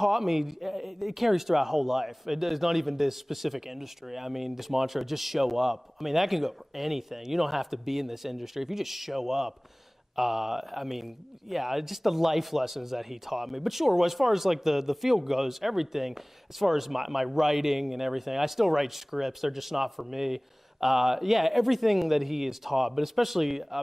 taught me, it carries throughout whole life. It's not even this specific industry. I mean, this mantra, just show up. I mean, that can go for anything. You don't have to be in this industry. If you just show up, I mean, yeah, just the life lessons that he taught me. But sure, as far as like the field goes, everything, as far as my writing and everything, I still write scripts. They're just not for me. Yeah, everything that he has taught, but especially, I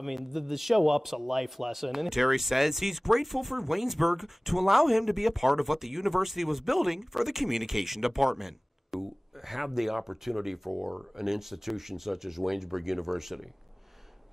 mean, the show up's a life lesson. And Terry says he's grateful for Waynesburg to allow him to be a part of what the university was building for the communication department. To have the opportunity for an institution such as Waynesburg University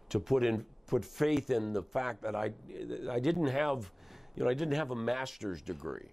to put faith in the fact that I didn't have, I didn't have a master's degree,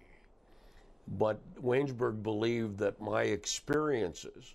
but Waynesburg believed that my experiences,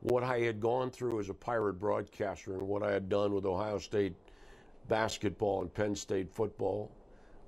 what I had gone through as a Pirate broadcaster and what I had done with Ohio State basketball and Penn State football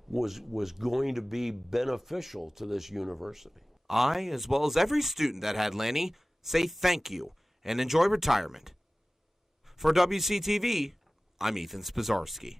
was going to be beneficial to this university. I, as well as every student that had Lanny, say thank you and enjoy retirement. For WCTV, I'm Ethan Spazarski.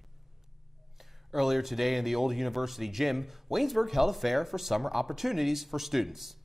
Earlier today in the old university gym, Waynesburg held a fair for summer opportunities for students.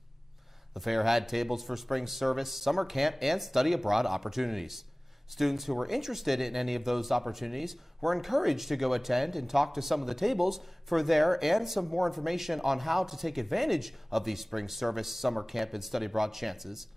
The fair had tables for spring service, summer camp, and study abroad opportunities. Students who were interested in any of those opportunities were encouraged to go attend and talk to some of the tables for there and some more information on how to take advantage of these spring service, summer camp, and study abroad chances.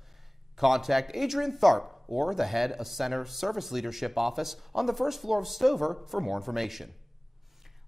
Contact Adrian Tharp or the head of Center Service Leadership Office on the first floor of Stover for more information.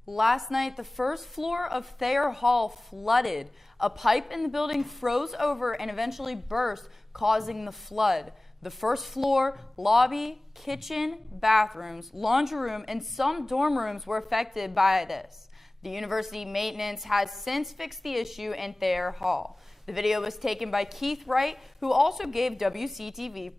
Last night, the first floor of Thayer Hall flooded. A pipe in the building froze over and eventually burst, causing the flood. The first floor, lobby, kitchen, bathrooms, laundry room, and some dorm rooms were affected by this. The university maintenance has since fixed the issue in Thayer Hall. The video was taken by Keith Wright, who also gave WCTV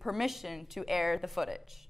permission to air the footage.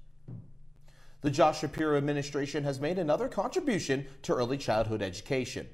The Josh Shapiro administration has made another contribution to early childhood education.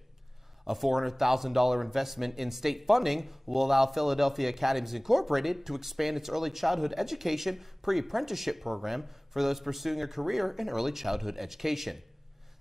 A $400,000 investment in state funding will allow Philadelphia Academies Incorporated to expand its early childhood education pre-apprenticeship program for those pursuing a career in early childhood education.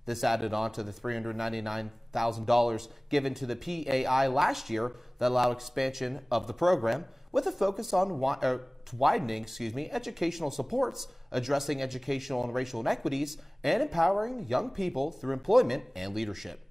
This added on to the $399,000 given to the PAI last year that allowed expansion of the program with a focus on widening educational supports, addressing educational and racial inequities, and empowering young people through employment and leadership.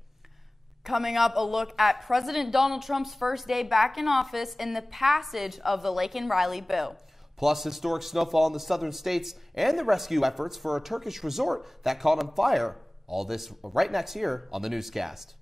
Coming up, a look at President Donald Trump's first day back in office and the passage of the Laken Riley bill. Plus, historic snowfall in the southern states and the rescue efforts for a Turkish resort that caught on fire. All this right next here on the newscast.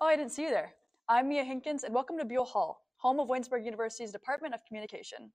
Oh, I didn't see you there. I'm Mia Hinkins, and welcome to Buell Hall, home of Waynesburg University's Department of Communication.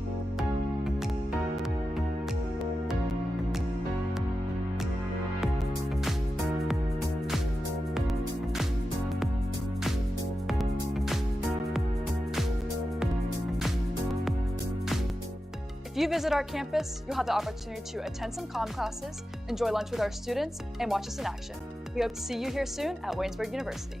If you visit our campus, you'll have the opportunity to attend some comm classes, enjoy lunch with our students, and watch us in action. We hope to see you here soon at Waynesburg University.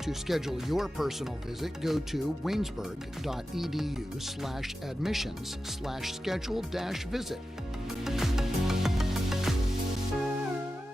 To schedule your personal visit, go to waynesburg.edu/admissions/schedule-visit.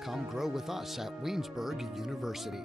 Come grow with us at Waynesburg University.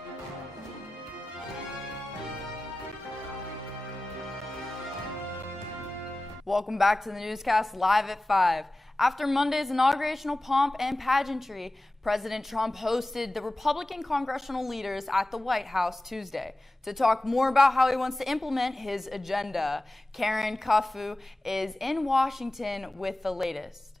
Welcome back to the newscast live at 5. After Monday's inaugurational pomp and pageantry, President Trump hosted the Republican congressional leaders at the White House Tuesday to talk more about how he wants to implement his agenda. Karen Kaffu is in Washington with the latest.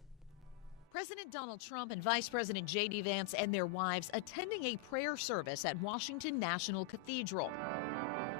President Donald Trump and Vice President J.D. Vance and their wives attending a prayer service at Washington National Cathedral.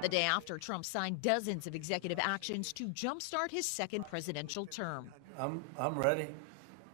The day after Trump signed dozens of executive actions to jumpstart his second presidential term. I'm ready.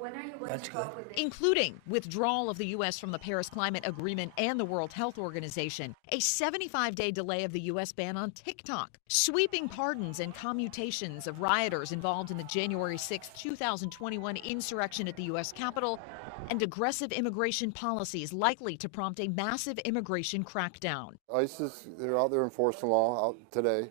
When are you going to talk with including withdrawal of the U.S. from the Paris Climate Agreement and the World Health Organization, a 75-day delay of the U.S. ban on TikTok, sweeping pardons and commutations of rioters involved in the January 6, 2021 insurrection at the U.S. Capitol, and aggressive immigration policies likely to prompt a massive immigration crackdown. ICE they're out there enforcing law out today,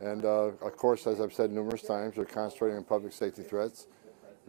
and of course, as I've said numerous times, they're concentrating on public safety threats.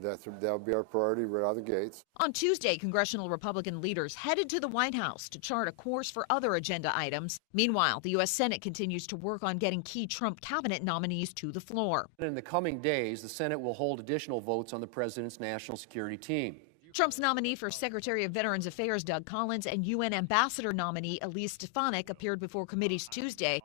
That'll be our priority right out of the gates. On Tuesday, congressional Republican leaders headed to the White House to chart a course for other agenda items. Meanwhile, the U.S. Senate continues to work on getting key Trump cabinet nominees to the floor. In the coming days, the Senate will hold additional votes on the president's national security team. Trump's nominee for Secretary of Veterans Affairs, Doug Collins, and UN Ambassador nominee Elise Stefanik appeared before committees Tuesday.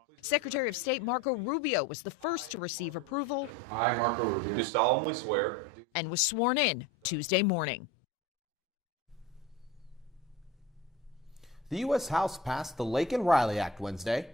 Secretary of State Marco Rubio was the first to receive approval. I, Marco Rubio, do solemnly swear. And was sworn in Tuesday morning. The U.S. House passed the Lake and Riley Act Wednesday.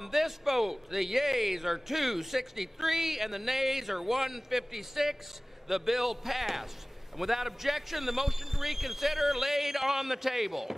On this vote, the yeas are 263 and the nays are 156. The bill passed. And without objection, the motion to reconsider laid on the table.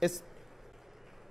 It's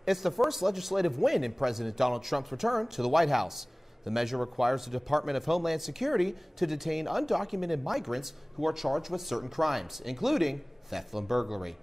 the first legislative win in President Donald Trump's return to the White House. The measure requires the Department of Homeland Security to detain undocumented migrants who are charged with certain crimes, including theft and burglary.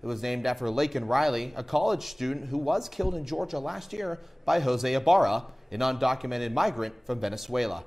It was named after Laken Riley, a college student who was killed in Georgia last year by Jose Ibarra, an undocumented migrant from Venezuela.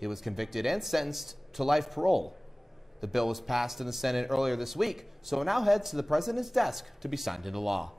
He was convicted and sentenced to life parole. The bill was passed in the Senate earlier this week, so it now heads to the president's desk to be signed into law.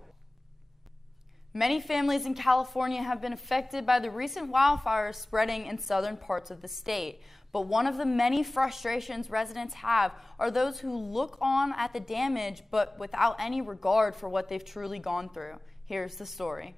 Many families in California have been affected by the recent wildfires spreading in southern parts of the state. But one of the many frustrations residents have are those who look on at the damage but without any regard for what they've truly gone through. Here's the story.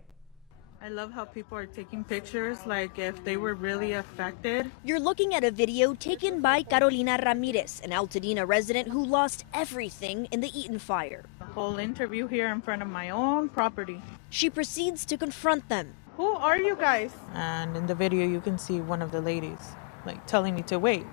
I love how people are taking pictures like if they were really affected. You're looking at a video taken by Carolina Ramirez, an Altadena resident who lost everything in the Eaton fire. The whole interview here in front of my own property. She proceeds to confront them. Who are you guys? And in the video you can see one of the ladies like telling me to wait.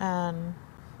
And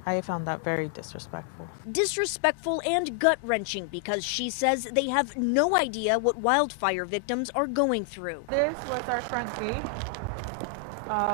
I found that very disrespectful. Disrespectful and gut-wrenching because she says they have no idea what wildfire victims are going through. This was our front gate.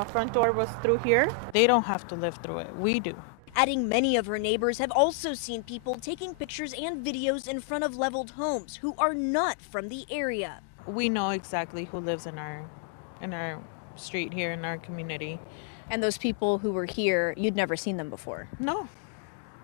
Front door was through here. They don't have to live through it. We do. Adding many of her neighbors have also seen people taking pictures and videos in front of leveled homes who are not from the area. We know exactly who lives in our street here in our community. And those people who were here, you'd never seen them before? No,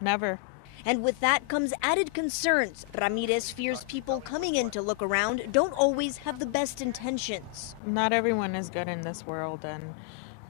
never. And with that comes added concerns. Ramirez fears people coming in to look around don't always have the best intentions. Not everyone is good in this world, and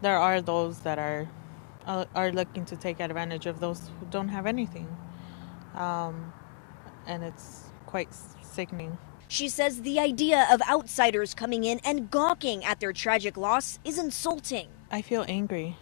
there are those that are looking to take advantage of those who don't have anything. And it's quite sickening. She says the idea of outsiders coming in and gawking at their tragic loss is insulting. I feel angry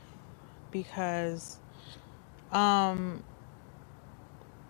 because I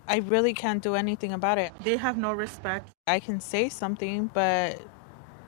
really can't do anything about it. They have no respect. I can say something, but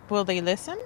will they listen?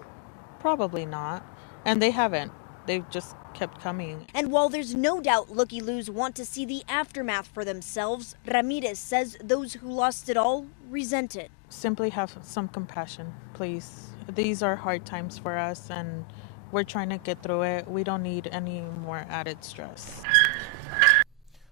Probably not. And they haven't. They've just kept coming. And while there's no doubt looky-loos want to see the aftermath for themselves, Ramirez says those who lost it all resent it. Simply have some compassion, please. These are hard times for us, and we're trying to get through it. We don't need any more added stress.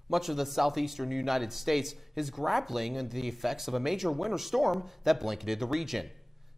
Much of the southeastern United States is grappling with the effects of a major winter storm that blanketed the region.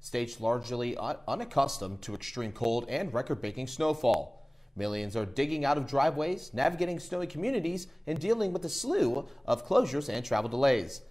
States largely unaccustomed to extreme cold and record-breaking snowfall. Millions are digging out of driveways, navigating snowy communities, and dealing with a slew of closures and travel delays.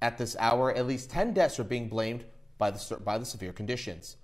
At this hour, at least 10 deaths are being blamed by the severe conditions.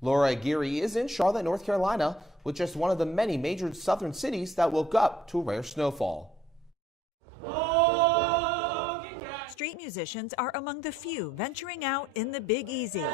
Laura Aguirre is in Charlotte, North Carolina, with just one of the many major southern cities that woke up to a rare snowfall. Street musicians are among the few venturing out in the Big Easy.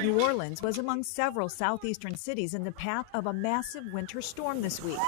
New Orleans was among several southeastern cities in the path of a massive winter storm this week.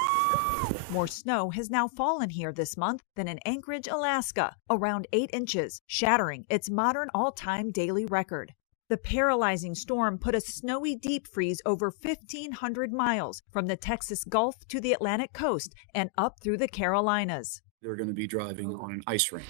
More snow has now fallen here this month than in Anchorage, Alaska, around 8 inches, shattering its modern all-time daily record. The paralyzing storm put a snowy deep freeze over 1,500 miles from the Texas Gulf to the Atlantic coast and up through the Carolinas. They're going to be driving on an ice rink.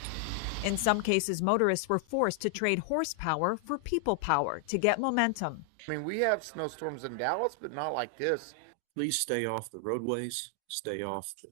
In some cases, motorists were forced to trade horsepower for people power to get momentum. I mean, we have snowstorms in Dallas, but not like this. Please stay off the roadways, stay off the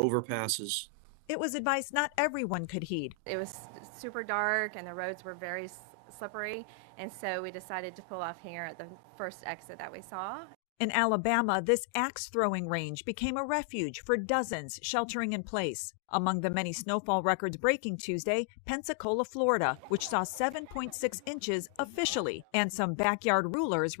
overpasses. It was advice not everyone could heed. It was super dark and the roads were very slippery, and so we decided to pull off here at the first exit that we saw. In Alabama, this axe-throwing range became a refuge for dozens sheltering in place. Among the many snowfall records breaking Tuesday, Pensacola, Florida, which saw 7.6 inches officially, and some backyard rulers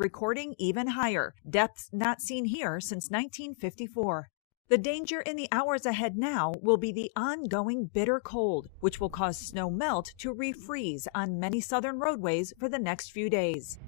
recording even higher, depths not seen here since 1954. The danger in the hours ahead now will be the ongoing bitter cold, which will cause snow melt to refreeze on many southern roadways for the next few days.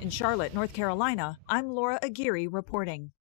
In Charlotte, North Carolina, I'm Laura Aguirre reporting.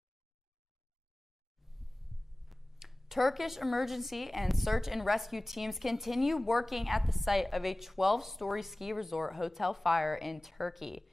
Turkish emergency and search and rescue teams continue working at the site of a 12-story ski resort hotel fire in Turkey.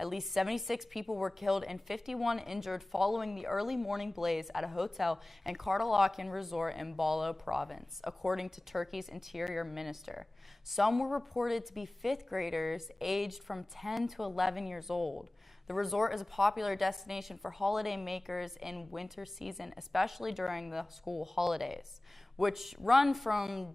At least 76 people were killed and 51 injured following the early morning blaze at a hotel and Kartalakyan resort in Bolu province, according to Turkey's interior minister. Some were reported to be fifth graders aged from 10 to 11 years old. The resort is a popular destination for holiday makers in winter season, especially during the school holidays, which run from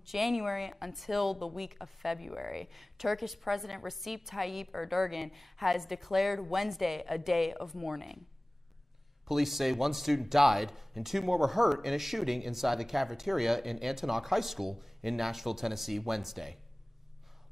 January until the week of February. Turkish President Recep Tayyip Erdogan has declared Wednesday a day of mourning. Police say one student died and 2 more were hurt in a shooting inside the cafeteria in Antioch High School in Nashville, Tennessee, Wednesday.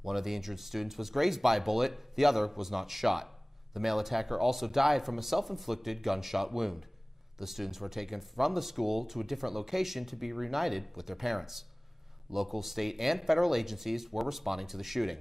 One of the injured students was grazed by a bullet, the other was not shot. The male attacker also died from a self-inflicted gunshot wound. The students were taken from the school to a different location to be reunited with their parents. Local, state, and federal agencies were responding to the shooting.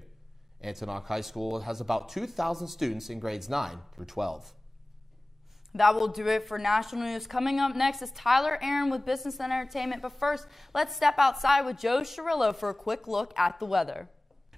Antioch High School has about 2,000 students in grades 9 through 12. That will do it for national news. Coming up next is Tyler Aaron with business and entertainment. But first, let's step outside with Joe Cirillo for a quick look at the weather.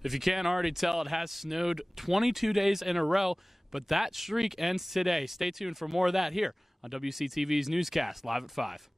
If you can't already tell, it has snowed 22 days in a row, but that streak ends today. Stay tuned for more of that here on WCTV's Newscast, live at 5.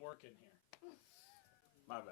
Working here. My bad.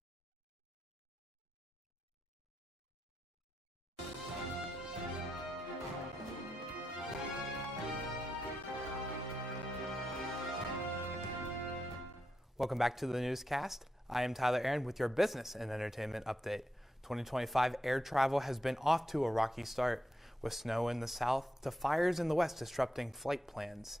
Welcome back to the newscast. I am Tyler Aaron with your business and entertainment update. 2025 air travel has been off to a rocky start, with snow in the south to fires in the west disrupting flight plans.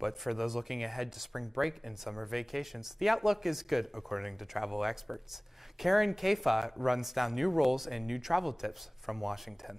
But for those looking ahead to spring break and summer vacations, the outlook is good, according to travel experts. Karen Kafa runs down new rules and new travel tips from Washington.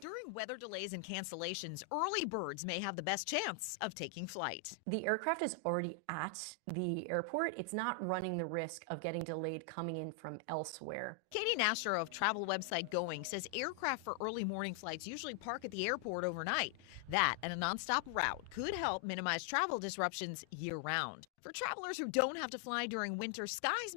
During weather delays and cancellations, early birds may have the best chance of taking flight. The aircraft is already at the airport. It's not running the risk of getting delayed coming in from elsewhere. Katie Nastro of travel website Going says aircraft for early morning flights usually park at the airport overnight. That and a nonstop route could help minimize travel disruptions year-round. For travelers who don't have to fly during winter, skies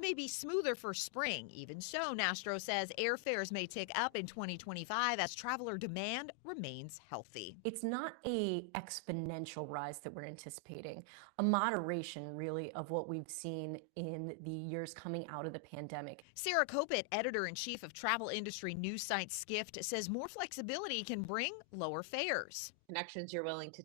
may be smoother for spring. Even so, Nastro says airfares may tick up in 2025 as traveler demand remains healthy. It's not an exponential rise that we're anticipating, a moderation really of what we've seen in the years coming out of the pandemic. Sarah Kopit, editor-in-chief of travel industry news site Skift, says more flexibility can bring lower fares. Connections you're willing to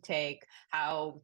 take, how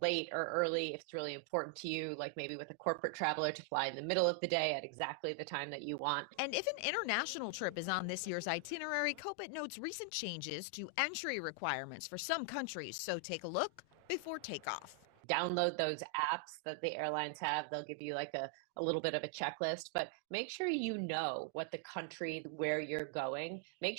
late or early, if it's really important to you, like maybe with a corporate traveler to fly in the middle of the day at exactly the time that you want. And if an international trip is on this year's itinerary, Kopit notes recent changes to entry requirements for some countries, so take a look before takeoff. Download those apps that the airlines have. They'll give you like a little bit of a checklist, but make sure you know what the country where you're going, make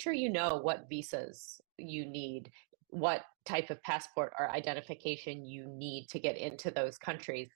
sure you know what visas you need, what type of passport or identification you need to get into those countries.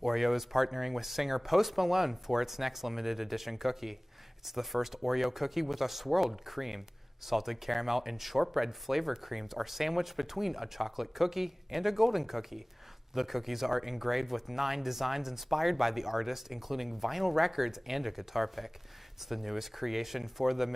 Oreo is partnering with singer Post Malone for its next limited edition cookie. It's the first Oreo cookie with a swirled cream. Salted caramel and shortbread flavor creams are sandwiched between a chocolate cookie and a golden cookie. The cookies are engraved with 9 designs inspired by the artist, including vinyl records and a guitar pick. It's the newest creation for the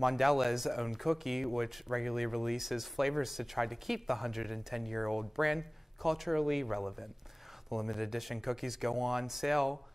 Mandela's own cookie, which regularly releases flavors to try to keep the 110-year-old brand culturally relevant. The limited edition cookies go on sale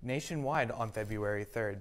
nationwide on February 3rd.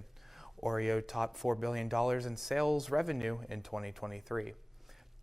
Oreo topped $4 billion in sales revenue in 2023.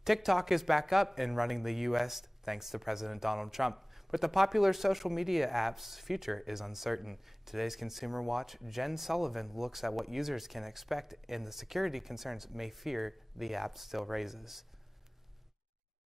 TikTok is back up and running the U.S. thanks to President Donald Trump. But the popular social media app's future is uncertain. Today's Consumer Watch, Jen Sullivan looks at what users can expect and the security concerns may fear the app still raises.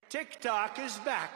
TikTok is back.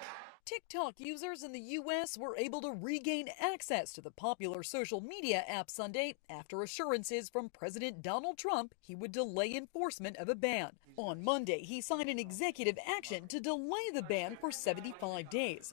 TikTok users in the U.S. were able to regain access to the popular social media app Sunday after assurances from President Donald Trump he would delay enforcement of a ban. On Monday, he signed an executive action to delay the ban for 75 days.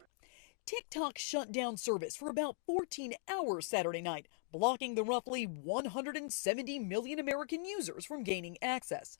TikTok shut down service for about 14 hours Saturday night, blocking the roughly 170 million American users from gaining access.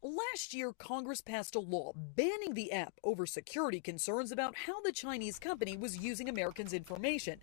Last year, Congress passed a law banning the app over security concerns about how the Chinese company was using Americans' information.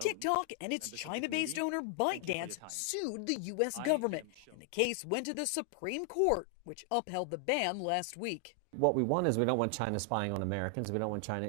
TikTok and its China-based owner ByteDance sued the U.S. government, and the case went to the Supreme Court, which upheld the ban last week. What we want is we don't want China spying on Americans. We don't want China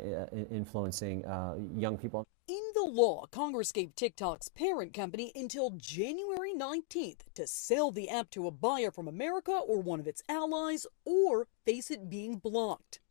influencing young people. In the law, Congress gave TikTok's parent company until January 19th to sell the app to a buyer from America or one of its allies, or face it being blocked.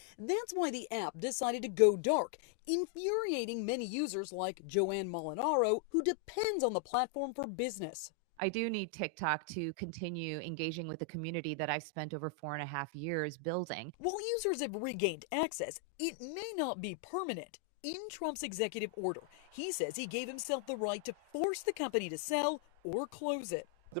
That's why the app decided to go dark, infuriating many users like Joanne Molinaro, who depends on the platform for business. I do need TikTok to continue engaging with the community that I've spent over 4.5 years building. While users have regained access, it may not be permanent. In Trump's executive order, he says he gave himself the right to force the company to sell or close it. The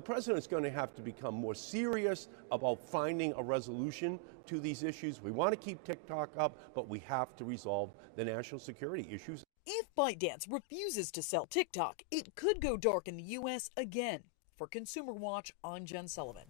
president's going to have to become more serious about finding a resolution to these issues. We want to keep TikTok up, but we have to resolve the national security issues. If ByteDance refuses to sell TikTok, it could go dark in the U.S. again. For Consumer Watch, I'm Jen Sullivan.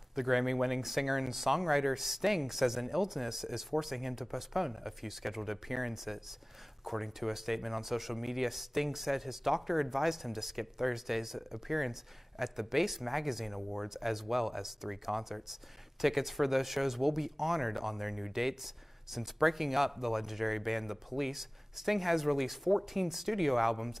The Grammy-winning singer and songwriter Sting says an illness is forcing him to postpone a few scheduled appearances. According to a statement on social media, Sting said his doctor advised him to skip Thursday's appearance at the Bass Magazine Awards as well as 3 concerts. Tickets for those shows will be honored on their new dates. Since breaking up the legendary band The Police, Sting has released 14 studio albums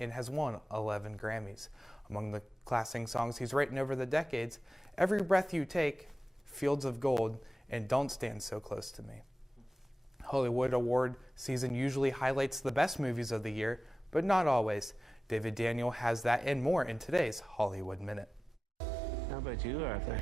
and has won 11 Grammys. Among the classic songs he's written over the decades, Every Breath You Take, Fields of Gold, and Don't Stand So Close to Me. Hollywood award season usually highlights the best movies of the year, but not always. David Daniel has that and more in today's Hollywood Minute. How about you, Arthur?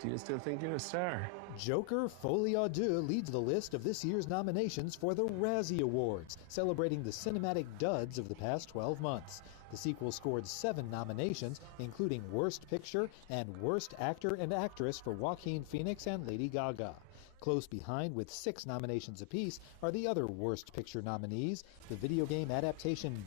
Do you still think you're a star? Joker Folie à Deux leads the list of this year's nominations for the Razzie Awards, celebrating the cinematic duds of the past 12 months. The sequel scored 7 nominations, including Worst Picture and Worst Actor and Actress for Joaquin Phoenix and Lady Gaga. Close behind, with 6 nominations apiece, are the other Worst Picture nominees: the video game adaptation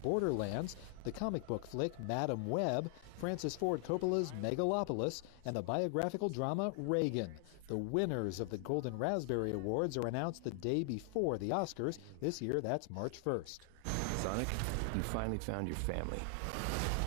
Borderlands, the comic book flick Madam Web, Francis Ford Coppola's Megalopolis, and the biographical drama Reagan. The winners of the Golden Raspberry Awards are announced the day before the Oscars. This year, that's March 1st. Sonic, you finally found your family.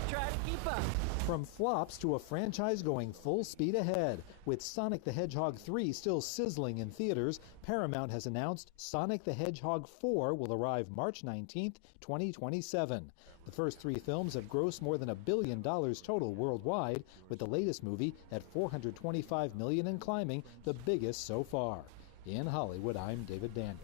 Try to keep up. From flops to a franchise going full speed ahead. With Sonic the Hedgehog 3 still sizzling in theaters, Paramount has announced Sonic the Hedgehog 4 will arrive March 19th, 2027. The first 3 films have grossed more than $1 billion total worldwide, with the latest movie at $425 million and climbing, the biggest so far. In Hollywood, I'm David Daniel.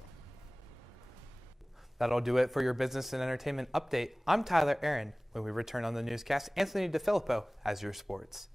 That'll do it for your business and entertainment update. I'm Tyler Aaron. When we return on the newscast, Anthony DeFilippo has your sports.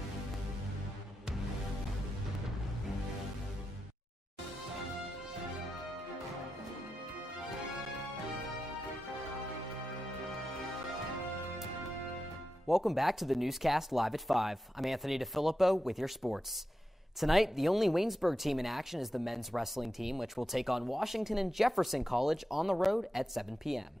Welcome back to the newscast live at 5. I'm Anthony DeFilippo with your sports. Tonight, the only Waynesburg team in action is the men's wrestling team, which will take on Washington and Jefferson College on the road at 7 p.m.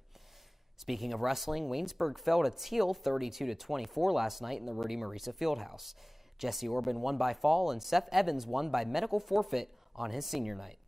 Speaking of wrestling, Waynesburg fell to Teal 32-24 last night in the Rudy Marisa Fieldhouse. Jesse Orban won by fall and Seth Evans won by medical forfeit on his senior night.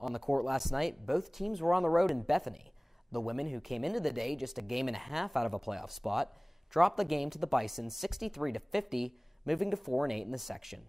On the court last night, both teams were on the road in Bethany. The women, who came into the day just a game and a half out of a playoff spot, dropped the game to the Bison 63-50, moving to 4-8 in the section.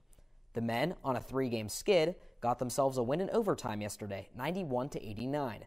The men, on a 3-game skid, got themselves a win in overtime yesterday, 91-89.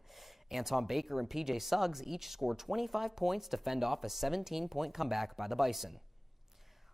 Anton Baker and PJ Suggs each scored 25 points to fend off a 17-point comeback by the Bison.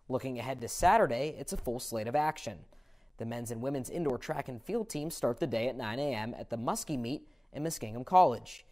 Looking ahead to Saturday, it's a full slate of action. The men's and women's indoor track and field teams start the day at 9 a.m. at the Muskie Meet in Muskingum College.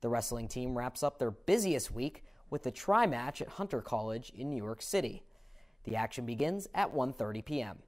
The wrestling team wraps up their busiest week with the tri-match at Hunter College in New York City. The action begins at 1:30 p.m.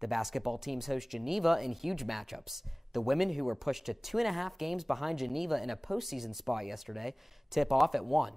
The basketball teams host Geneva in huge matchups. The women, who were pushed to 2.5 games behind Geneva in a postseason spot yesterday, tip off at 1.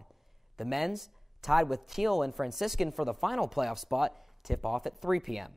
The men's, tied with Teal and Franciscan for the final playoff spot, tip off at 3 p.m.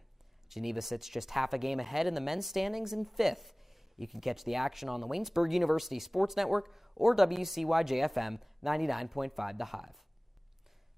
Geneva sits just half a game ahead in the men's standings in 5th. You can catch the action on the Waynesburg University Sports Network or WCYJ-FM 99.5 The Hive.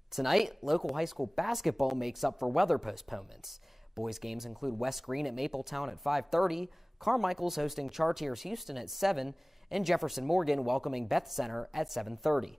Tonight, local high school basketball makes up for weather postponements. Boys games include West Green at Mapletown at 5:30, Carmichael's hosting Chartiers Houston at 7, and Jefferson Morgan welcoming Beth Center at 7:30.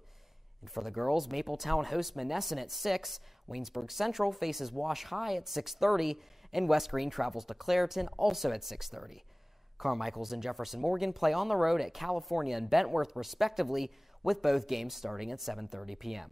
And for the girls, Mapletown hosts Monessen at 6, Waynesburg Central faces Wash High at 6:30, and West Green travels to Clareton also at 6:30. Carmichael's and Jefferson Morgan play on the road at California and Bentworth respectively, with both games starting at 7:30 p.m.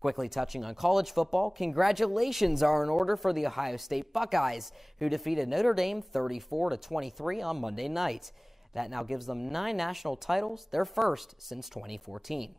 Quickly touching on college football, congratulations are in order for the Ohio State Buckeyes, who defeated Notre Dame 34-23 on Monday night. That now gives them 9 national titles, their first since 2014.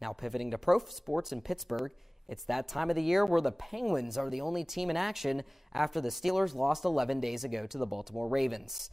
Now pivoting to pro sports in Pittsburgh, it's that time of the year where the Penguins are the only team in action after the Steelers lost 11 days ago to the Baltimore Ravens.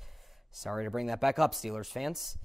Sorry to bring that back up, Steelers fans.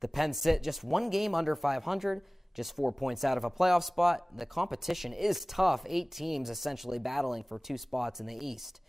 The Pens sit just 1 game under 500, just 4 points out of a playoff spot. The competition is tough, 8 teams essentially battling for 2 spots in the East.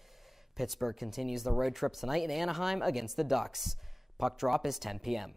Pittsburgh continues the road trip tonight in Anaheim against the Ducks. Puck drop is 10 p.m.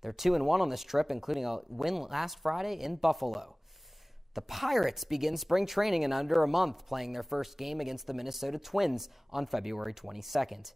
They're 2-1 on this trip, including a win last Friday in Buffalo. The Pirates begin spring training in under a month, playing their first game against the Minnesota Twins on February 22nd.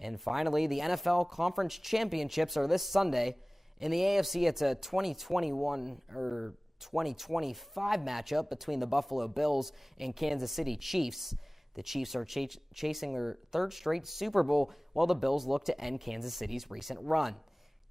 And finally, the NFL Conference Championships are this Sunday. In the AFC, it's a 2021 or 2025 matchup between the Buffalo Bills and Kansas City Chiefs. The Chiefs are chasing their 3rd straight Super Bowl, while the Bills look to end Kansas City's recent run.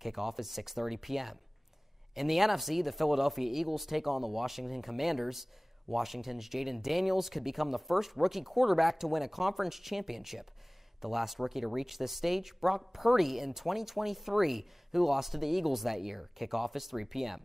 Kickoff is 6:30 p.m. In the NFC, the Philadelphia Eagles take on the Washington Commanders. Washington's Jaden Daniels could become the first rookie quarterback to win a conference championship. The last rookie to reach this stage, Brock Purdy in 2023, who lost to the Eagles that year. Kickoff is 3 p.m.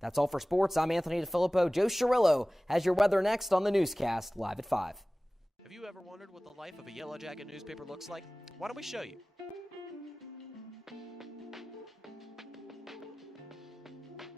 That's all for sports. I'm Anthony DeFilippo. Joe Cirillo has your weather next on the newscast, live at 5. Have you ever wondered what the life of a Yellow Jacket newspaper looks like? Why don't we show you?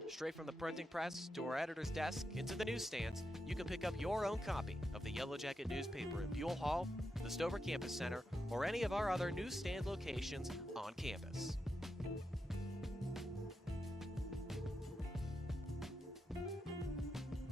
Straight from the printing press to our editor's desk into the newsstands, you can pick up your own copy of the Yellow Jacket newspaper in Buell Hall, the Stover Campus Center, or any of our other newsstand locations on campus.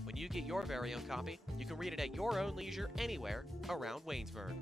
When you get your very own copy, you can read it at your own leisure anywhere around Waynesburg.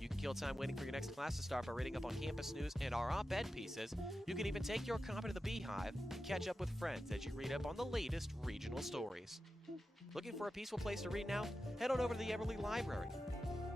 You can kill time waiting for your next class to start by reading up on campus news and our op-ed pieces. You can even take your copy to the Beehive and catch up with friends as you read up on the latest regional stories. Looking for a peaceful place to read now? Head on over to the Everly Library.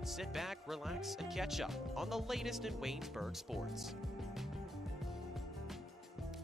Sit back, relax, and catch up on the latest in Waynesburg sports.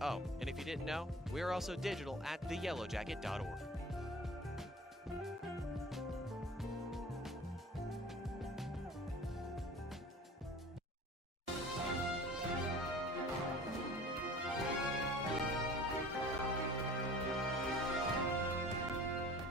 Oh, and if you didn't know, we are also digital at theyellowjacket.org.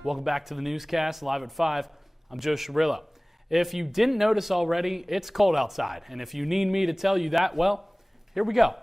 Welcome back to the newscast, live at 5. I'm Joe Cirillo. If you didn't notice already, it's cold outside. And if you need me to tell you that, well, here we go.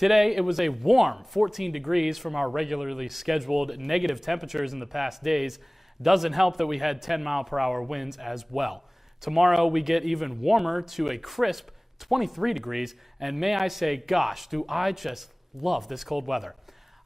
Today, it was a warm 14 degrees from our regularly scheduled negative temperatures in the past days. Doesn't help that we had 10-mile-per-hour winds as well. Tomorrow, we get even warmer to a crisp 23 degrees, and may I say, gosh, do I just love this cold weather.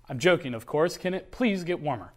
I'm joking, of course. Can it please get warmer?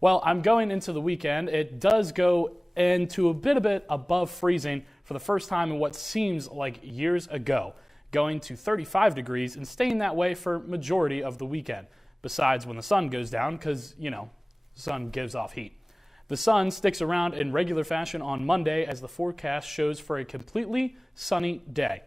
Well, I'm going into the weekend. It does go into a bit above freezing for the first time in what seems like years ago, going to 35 degrees and staying that way for majority of the weekend, besides when the sun goes down because, the sun gives off heat. The sun sticks around in regular fashion on Monday as the forecast shows for a completely sunny day.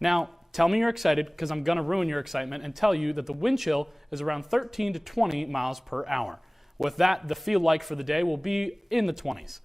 Now, tell me you're excited because I'm going to ruin your excitement and tell you that the wind chill is around 13 to 20 miles per hour. With that, the feel like for the day will be in the 20s.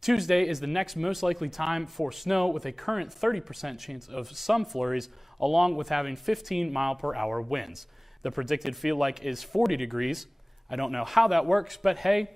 Tuesday is the next most likely time for snow with a current 30% chance of some flurries along with having 15-mile-per-hour winds. The predicted feel like is 40 degrees. I don't know how that works, but hey,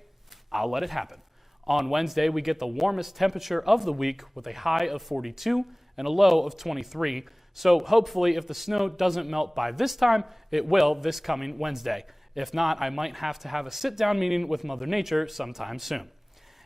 I'll let it happen. On Wednesday, we get the warmest temperature of the week with a high of 42 and a low of 23. So hopefully if the snow doesn't melt by this time, it will this coming Wednesday. If not, I might have to have a sit-down meeting with Mother Nature sometime soon.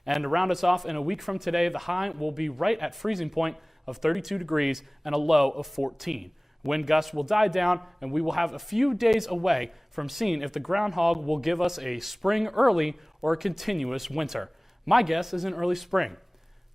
And to round us off, in a week from today, the high will be right at freezing point of 32 degrees and a low of 14. Wind gusts will die down, and we will have a few days away from seeing if the groundhog will give us a spring early or a continuous winter. My guess is an early spring.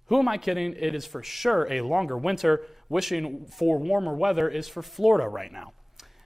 Who am I kidding? It is for sure a longer winter. Wishing for warmer weather is for Florida right now.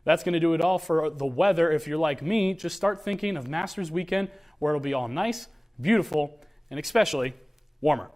That's going to do it all for the weather. If you're like me, just start thinking of Masters Weekend, where it'll be all nice, beautiful, and especially warmer.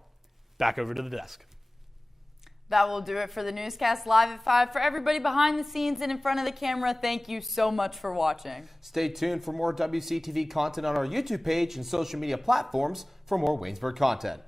Back over to the desk. That will do it for the newscast live at 5. For everybody behind the scenes and in front of the camera, thank you so much for watching. Stay tuned for more WCTV content on our YouTube page and social media platforms for more Waynesburg content.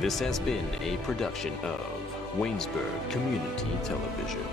This has been a production of Waynesburg Community Television.